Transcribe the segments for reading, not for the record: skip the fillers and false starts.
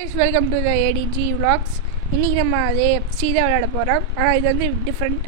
Welcome to the ADG vlogs. இன்றைக்கி நம்ம அதே எஃப்சி தான் விளையாட போகிறோம். ஆனால் இது வந்து different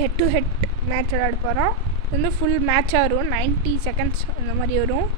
head to head match விளையாட போகிறோம். இது வந்து ஃபுல் மேட்சாக வரும், 90 செகண்ட்ஸ் அந்த மாதிரி வரும்.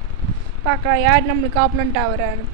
பார்க்கலாம் யார் நம்மளுக்கு ஆப்பனண்ட்டாக வராங்க.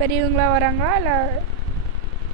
பெரியவங்களாக வராங்களா இல்லை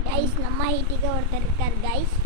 கைஸ் நம்ம ஹைட்டுக்கு ஒருத்தர் இருக்கார் கைஸ்.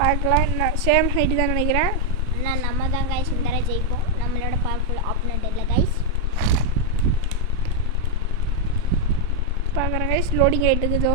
பார்க்கலாம். என்ன சேம் ஹைட்டு தான் நினைக்கிறேன். ஆனால் நம்ம தான் கைஸ் இந்த தடவை ஜெயிப்போம். நம்மளோட பவர்ஃபுல் ஆப்பனண்ட் இல்லை கைஸ். பார்க்குறேன் கைஸ். லோடிங் ஆகிட்டு இதோ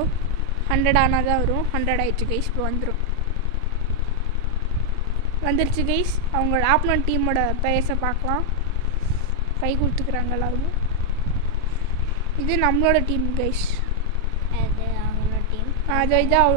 100 ஆனால் தான் வரும். 100 ஆகிடுச்சு கைஸ். இப்போ வந்துருச்சு கைஸ். அவங்களோட ஆப்பனண்ட் டீமோட பேஸை பார்க்கலாம். கை கொடுத்துக்கிறாங்க எல்லாரும். இது நம்மளோட டீம் கைஸ். அது அவங்களோட டீம். அது இதான்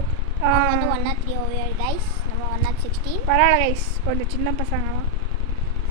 வந்து 103 ஓவர் கைஸ். நம்ம 116. பரவாயில்ல கைஸ், கொஞ்சம் சின்ன பசங்களாம்.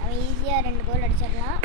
அவன் ஈஸியாக 2 கோல் அடிச்சிடலாம்.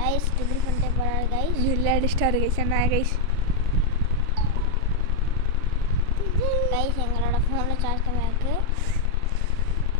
கைஸ் ட்ரிபிள் பண்ணிட்டே போகிறாரு கைஸ். இல்லை அடிச்சிட்டாரு கைஸ். என்ன கைஸ் கைஸ் எங்களோட ஃபோனில் சார்ஜ் கம்மியாக இருக்குது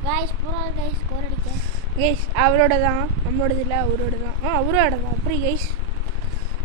கைஸ். போகிறாரு கைஸ் கோல் அடிக்க. கைஸ் அவரோட தான், நம்மளோடது இல்லை, அவரோட தான். அவரோட தான். அப்படி கைஸ்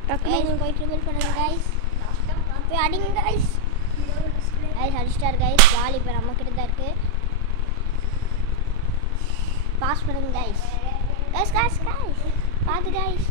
டக்குனு போய் ட்ரிபிள் பண்ணுங்க கைஸ். போய் அடிங்க கைஸ். கைஸ் அடிச்சிட்டாரு கைஸ். பால் இப்போ நம்மக்கிட்ட தான் இருக்குது. பாஸ் பண்ணுங்க கைஸ். கைஸ் கைஸ் கைஸ் பார்த்து guys.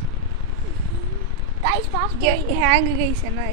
Guys pass hang guys. என்ன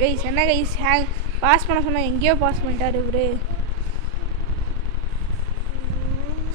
கைஸ் என்ன கைஸ் ஹேங் பாஸ் பண்ண சொன்னால் எங்கேயோ பாஸ் பண்ணிட்டாரு இவரு.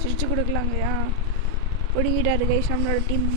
சிரிச்சு கொடுக்கலாங்கய்யா. பிடிங்கிட்டாரு கைஸ் நம்மளோட டீம்.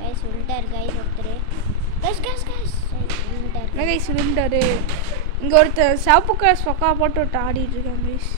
கைஸ் விழுட்டாரு கைஸ் ஒருத்தர். கைஸ் கைஸ் கைஸ் விழுட்டாரு. என்ன கைஸ் விழுந்தாரு. இங்கே ஒருத்தர் சிவப்பு கலர் சொக்கா போட்டு விட்டு ஆடிட்டு இருக்காங்க கைஸ்.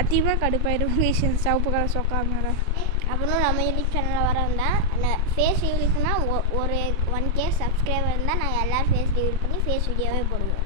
அதிகமாக கடுப்பாயிடும் கைஸ் சிவப்பு கலர் சொக்கா மேலே. அப்புறம் நம்ம யூடியூப் சேனலில் வரவந்தான் ஃபேஸ் ரிவீல்னா ஒரு 1K சப்ஸ்கிரைபர் இருந்தால் நாங்கள் எல்லோரும் ஃபேஸ் ரிவீல் பண்ணி ஃபேஸ் வீடியோவே போடுவோம்.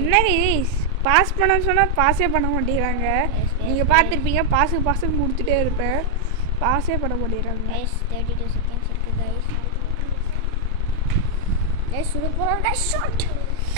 என்ன கைஸ் பாஸ் பண்ண சொன்னால் பாஸே பண்ண மாட்டேங்கிறாங்க. நீங்கள் பார்த்துருப்பீங்க, பாஸுக்கு கொடுத்துட்டே இருப்பேன், பாஸே பண்ண மாட்டேங்கிறாங்க. கைஸ் 32 செகண்ட்ஸ் இருக்குது guys. Guys super guys shot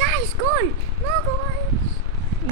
guys goal. No goal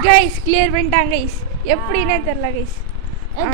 guys clear பண்ணிட்டாங்க கைஸ். எப்படின்னே தெரில கைஸ்.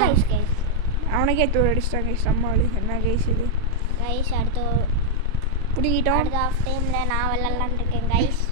கைஸ் கைஸ் அவனுக்கே தூர் அடிச்சிட்டாங்க கைஸ். நம்ம என்ன கைஸ் இது கைஸ். அடுத்து பிடிங்கிட்டோம். அடுத்த ஆஃப் டைமில் நான் விளாட்லான்னு இருக்கேன் கைஸ்.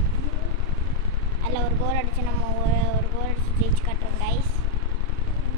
அதில் ஒரு கோல் அடித்து நம்ம ஒரு கோல் அடித்து ஜெயிச்சு காட்டுறோம் கைஸ்.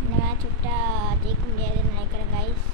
இந்த மேட்ச் விட்டா ஜெயிக்க முடியாதுன்னு நினைக்கிறேன் கைஸ்.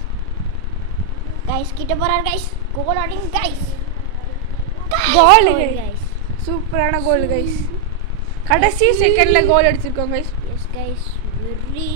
கைஸ் கிட்ட போகிறாரு கைஸ். கோல் அடிங்க கைஸ். கோல் கைஸ். சூப்பரான கோல் கைஸ். கடைசி செகண்டில் கோல் அடிச்சிருக்கோம் கைஸ். எஸ் கைஸ் வெரி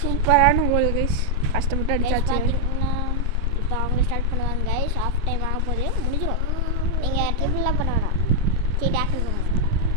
சூப்பரான கோல் கைஸ். கஷ்டப்பட்டு அடிச்சாச்சு. பார்த்தீங்கன்னா இப்போ அவங்க ஸ்டார்ட் பண்ணுவாங்க கைஸ். ஆஃப் டைம் ஆக போது முடிஞ்சிடும். நீங்கள் ட்ரிபிள்லாம் பண்ண வேணாம், சரி டேக்கிள் பண்ணுவாங்க.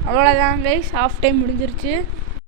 அவ்வளோதான் கைஸ். ஆஃப் டைம் முடிஞ்சிருச்சு.